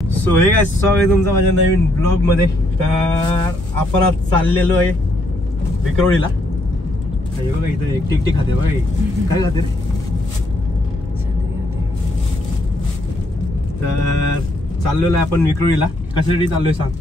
So हे काय स्वागत आहे तुमचं माझ्या नवीन ब्लॉग मध्ये। तर आपण आज चाललेलो आहे विक्रोळीला। हे बघा इथं एकटी एकटी खाते बघा, काय खाते रे? तर चाललेलो आहे आपण विक्रोळीला। कशासाठी चाललोय सांग?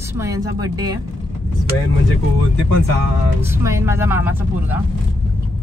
स्मयनचा बर्थडे आहे। स्मयन म्हणजे कोण ते पण सांग। स्मयन माझा मामाचा पोरगा।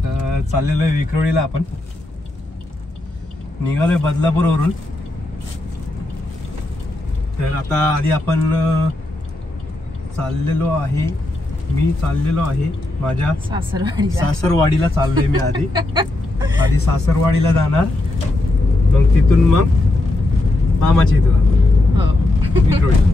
तर चाललेलो आहे विक्रोळीला आपण, निघालोय बदलापूरवरून। तर आता आधी आपण चाललेलो आहे, मी चाललेलो आहे माझ्या सासरवाडीला चाललोय मी आधी सासरवाडीला जाणार, मग तिथून मग मामाच्या इथं जाणार विक्रोळीला।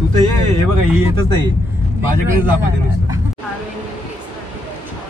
तू तर हे बघा ही येतच नाही, माझ्याकडेच दाखवते नुसतं।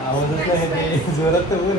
आवाजच नाही जोरात तर बोल।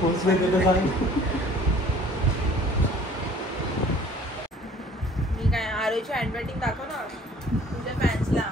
पोचले तिथं सांग। आरोहीची हँडरायटिंग दाखव ना तुझ्या फॅन्सला।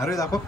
आरोही दाखव।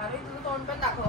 आरोही तुझं तोंड पण दाखव।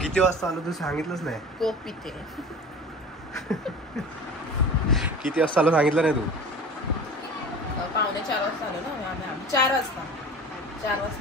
किती वाजता आलो तू सांगितलंच नाही। कोक पिते। किती वाजता आलो सांगितलं नाही तू? 3:45 वाजता आलो ना आम्ही। 4 वाजता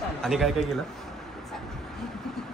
आलो। आणि काय काय केलं?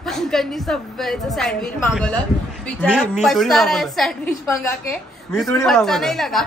पंकजनी सबवेचं सँडविच मागवलं, बिचारा पछता रहा है सँडविच मंगा के। मी थोडी मागवलं नहीं लगा।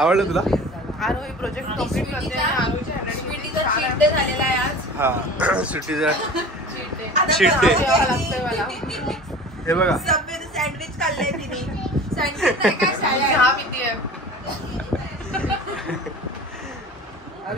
आवडलं तुला? आरोही प्रोजेक्ट कंप्लीट करते आहे। आरोहीच्या हँडरायटिंगचा चीट डे झालेला आहे आज। हा सुट्टीचा चीट डे लागतोय मला। हे बघा सबवेचं सँडविच खाल्लंय तिने। सँडविच नाही काय चहा पितीये।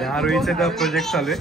आरोहीचा प्रोजेक्ट चालू आहे।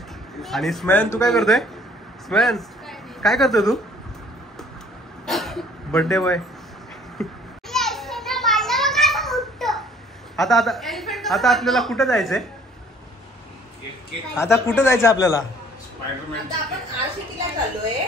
आणि स्मयन तू काय करतोय? स्मयन काय करतोय तू? Birthday boy. आता आता आता आपल्याला कुठं जायचंय? आता कुठं जायचं आपल्याला? आता आपण आरसीटीला चाललोय।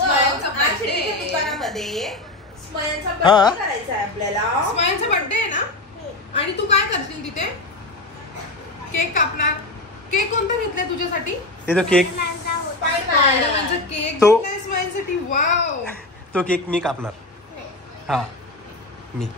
आरसीटीच्या दुकानामध्ये स्मयनचा बर्थडे करायचा आहे आपल्याला। स्मयनचा बर्थडे आहे ना? आणि तू काय करशील तिथे? केक कापणार? केक कोणता घेतलाय तुझ्यासाठी? ते तो केक स्पायडरमॅनचा केक तो घेतलाय स्मयनसाठी। वाव, तो केक मी कापणार। हा मी।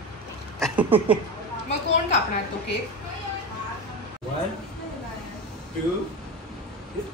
मग कोण कापणार तो केक? 1 2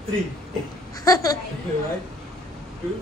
3 1 2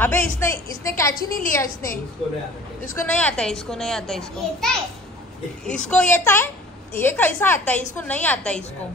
अबे इसने कैची नहीं लिया। इसको नहीं आता है। इसको येता है। ये कैसा आता है? इसको नहीं आता है। इसको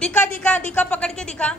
दिखा पकड़ के दिखा।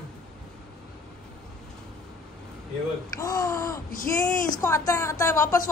ये इसको आता है। वापस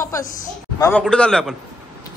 मामा कुठे चाललोय आपण?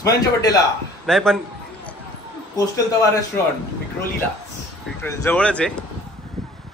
स्मयनच्या बर्थडेला नाही पण कोस्टल तवा रेस्टॉरंट विक्रोलीला जवळच आहे।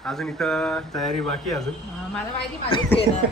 अजून इथं तयारी बाकी आहे अजून। मला माहिती माझीच येणार।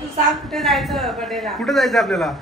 तू सांग कुठे जायचं बर्थडेला? कुठे जायचं आपल्याला?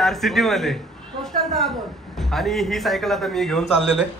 आरसीटी मध्ये। पोस्टल तवा बोल। आणि ही सायकल आता मी घेऊन चाललेलो आहे।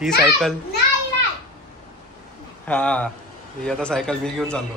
ही सायकल हा ही आता सायकल मी घेऊन चाललो।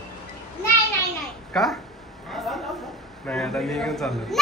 का नाही? आता मी घेऊन चाललो।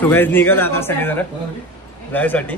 सुगाईच निघाला आता सगळेजण जायसाठी।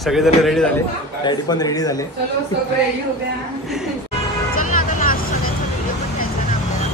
सगळेजण रेडी झाले, डॅडी पण रेडी झाले। चल ना आता लास्ट सगळ्यांचा व्हिडिओ पण घ्यायचा ना आपल्याला।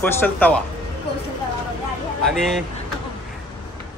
कोस्टल तवा आणि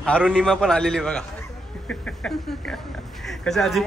अरुणिमा पण आलेली बघा। कशा आजी?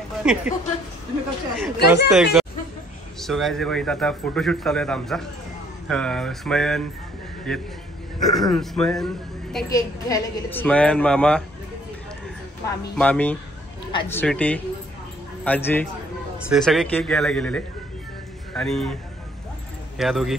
मस्त एकदम। सो गाइस हे बघा आता फोटोशूट चालू आहे आमचा। स्मयन केक घ्यायला गेले। स्मयन, मामा, मामी, स्वीटी, आजी हे सगळे केक घ्यायला गेलेले। आणि ह्या दोघी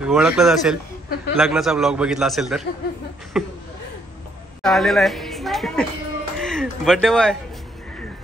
ओळखलंच असेल, लग्नाचा ब्लॉग बघितला असेल तर। आलेला आहे बर्थडे बॉय।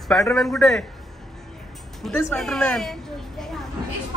स्पायडरमॅन कुठे आहे? कुठे स्पायडरमॅन?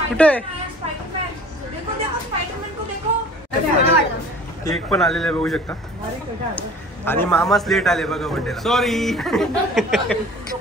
कुठे? केक पण आलेला आहे बघू शकता। आणि मामाच लेट आले बघा बर्थडेला. सॉरी.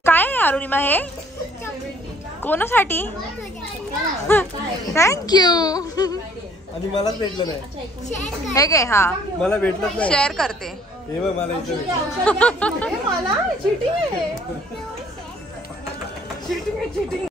काय आहे अरुणिमा हे? कोणासाठी? थँक्यू. आणि मलाच भेटलं नाही. हे घे. हा मला भेटलंच नाही. शेअर करते. हे बघ मला इथं भेटलं. मला चिटिंग आहे. चिटिंग.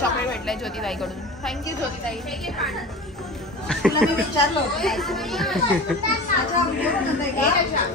चॉकलेट भेटलंय ज्योतिताईकडून. थँक्यू ज्योतिताई.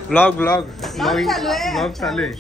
ब्लॉग चालू आहे.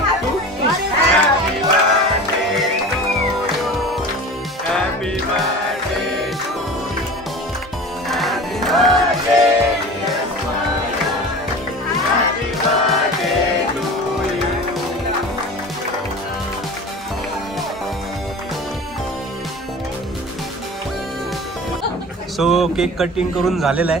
सो केक कटिंग करून झालेला आहे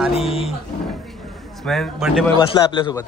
आणि बर्थडे बॉय बसला आपल्यासोबत.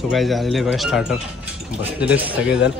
सो काय झालेले बघा स्टार्टर बसलेले सगळेजण.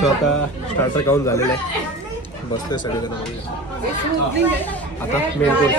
सो आता स्टार्टर खाऊन झालेलं आहे, बसले सगळेजण. आता मेन कोर्स.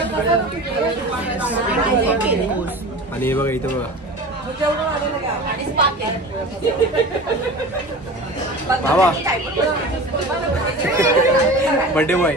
आणि हे बघा इथं बघा बाबा बर्थडे बॉय.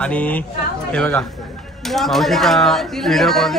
आणि हे बघा मावशीचा व्हिडिओ कॉल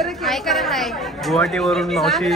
गुवाहाटीवरून. मावशी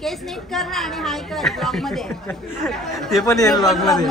केस नीट कर ना आणि हाय कर ब्लॉग मध्ये. ते पण येईल ब्लॉग मध्ये.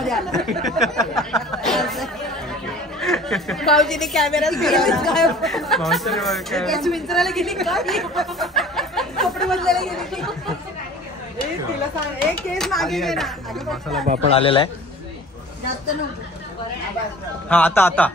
भाऊजीने कॅमेरा मावशी विंचरायला गेली का? कपडे बदलायला गेली. तिला सांग एक केस मागे घे ना. मसाला पापड आलेला आहे. जास्त नव्हतं. हा आता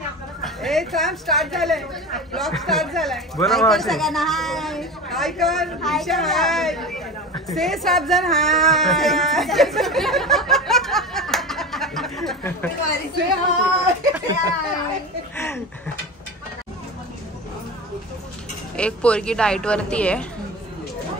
ए काम स्टार्ट झालंय. ब्लॉग स्टार्ट झालाय. बरोबर. सगळ्यांना हाय. हाय कर. हाय. से साबजन हाय. से हाय. एक पोरगी डाएट वरती आहे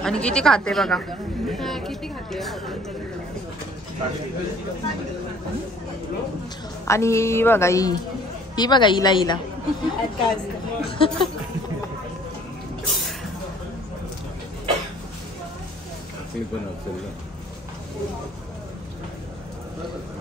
आणि किती खाते बघा. किती खाते. आणि ही बघा ही बघा हिला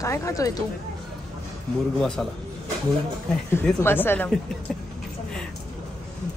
काय खातोय तू? मुर्ग मसाला. मसाला.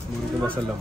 मुर्ग मसाला.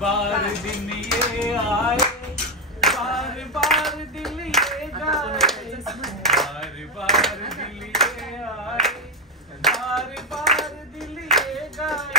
बार दिन ये आए, बार दिल ये गाए, बार दिल ये आए, बार दिल ये गाए,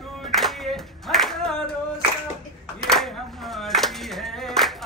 तुझे हजारों सब ये हमारी है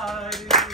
आरज़ू.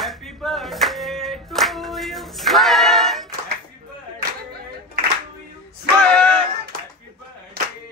Happy birthday to you. Smile. Happy birthday to you. Smile. Happy birthday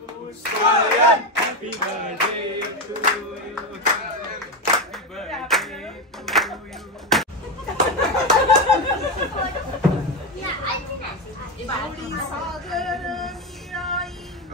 to smile. Happy birthday to you. Happy birthday to you.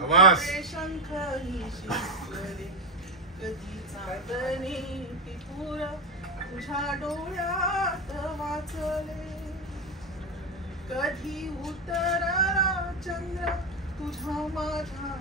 आवाज. तुझ्या डोळ्यात वाचले कधी उतरला चंद्र तुझ्या माझ्या.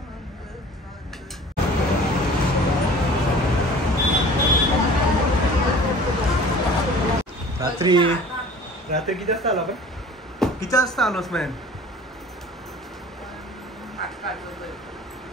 रात्री किती वाजता आलो आपण? किती वाजता आलोस मॅन?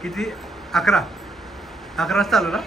किती? 11 वाजता आलो ना.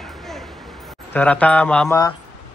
तर आता मामा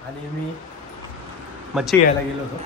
आणि मी मच्छी घ्यायला गेलो होतो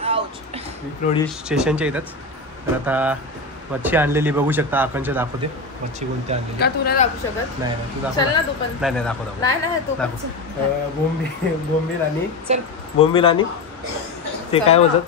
विक्रोळी स्टेशनच्या इथंच. तर आता मच्छी आणलेली बघू शकता. आकांक्षा दाखवते मच्छी कोणती आणलेली. का तू नाही दाखवू शकत? नाही तू दाखव. चल ना तू पण. नाही दाखव नाही तू पण. बोंबील आणि ते काय होतं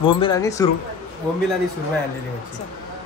बोंबील आणि सुरमई आणलेली मच्छी.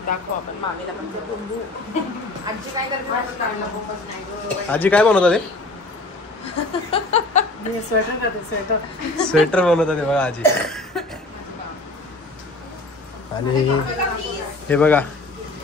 दाखव आपण मामीला पण ते बुंबू. आजी काय करते? आजी काय बनवतात ते? स्वेटर करते स्वेटर. स्वेटर बनवतात ते बघा आजी. आणि हे बघा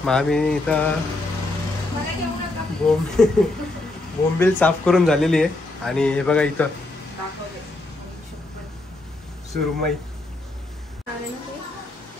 मामी इथं बोंबील साफ करून झालेली आहे. आणि हे बघा इथं सुरमई.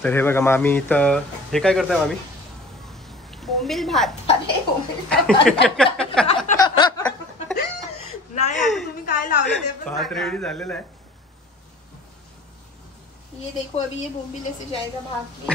तर हे बघा मामी इथं हे काय करताय मामी? बोंबील भात. अरे बोंबील नाही आता तुम्ही काय लावलं ते पण भात सांगा. रेडी झालेला आहे. ये देखो अभी ये बोंबील ऐसे जाएगा भाग के.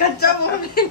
कच्चा बोंबील.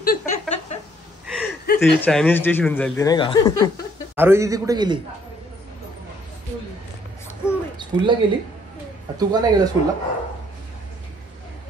ती चायनीज डिश होऊन जाईल ती नाही का? आरोही दीदी कुठे गेली? स्कूलला गेली? तू का नाही गेला स्कूलला?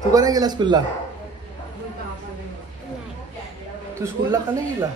तू का नाही गेला स्कूलला? तू स्कूलला का नाही गेला?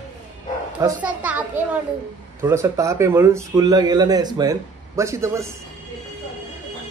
थोडासा ताप आहे म्हणून स्कूलला गेला नाही स्मयन. बस इथं बस.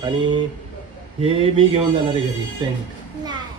आणि हे मी घेऊन जाणार आहे घरी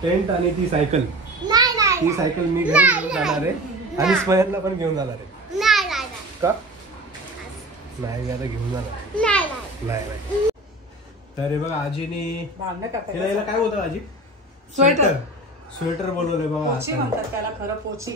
टेंट आणि ती सायकल. ती सायकल मी घरी घेऊन जाणार आहे आणि स्मयनला पण घेऊन जाणार आहे. का नाही मी आता घेऊन जाणार नाही. तर हे बघा आजीने भांडणं करते. याला काय होतं आजी? स्वेटर. स्वेटर बनवलंय बघा. पोची म्हणतात त्याला खरं पोची.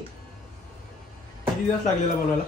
किती दिवस लागलेला बनवायला?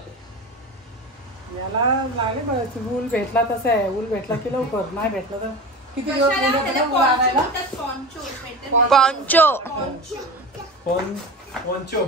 याला लागले बघायची. ऊल भेटला तसं आहे. ऊल भेटला की लवकर. नाही भेटला तर किती दिवस ऊल आणायला? पॉन्चो. पॉन्चो.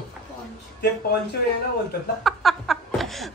ते पॉन्चो यायला बोलतात ना.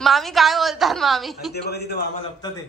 मामी काय बोलतात मामी? आणि ते बघा तिथे मामा जपतात ते.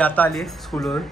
आता आली स्कूलवरून.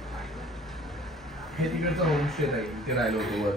हे तिकडचं होमस्टे आहे ते राहिलो होतो वर.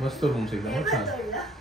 मस्त रूम्स एकदम छान.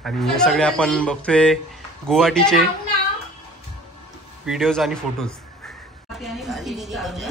आणि हे सगळे आपण बघतोय गुवाहाटीचे व्हिडिओज आणि फोटोज.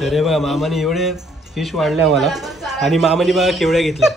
तर हे बघा मामाने एवढे फिश वाढल्या मला. आणि मामाने बघा केवढ्या घेतल्या.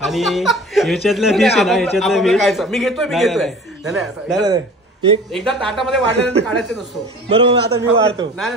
आणि याच्यातल्या फिश आहे ना याच्यातल्या फिश मी घेतोय नाही एकदा ताटामध्ये वाढल्यानंतर काढायचं नसतो. बरोबर. आता मी वाढतो. नाही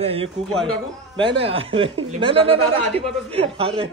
नाही हे खूप वाढ. टाकू? नाही आधीपासून अरे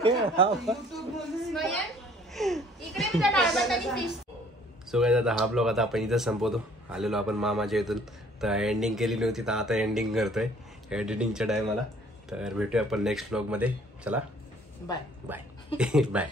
सो गाइस आता हा ब्लॉग आता आपण इथं संपवतो. आलेलो आपण मामाच्या इथून. तर एंडिंग केली नव्हती तर आता एंडिंग करतोय एडिटिंगच्या टायमाला. तर भेटूया आपण नेक्स्ट ब्लॉग मध्ये. चला बाय बाय बाय.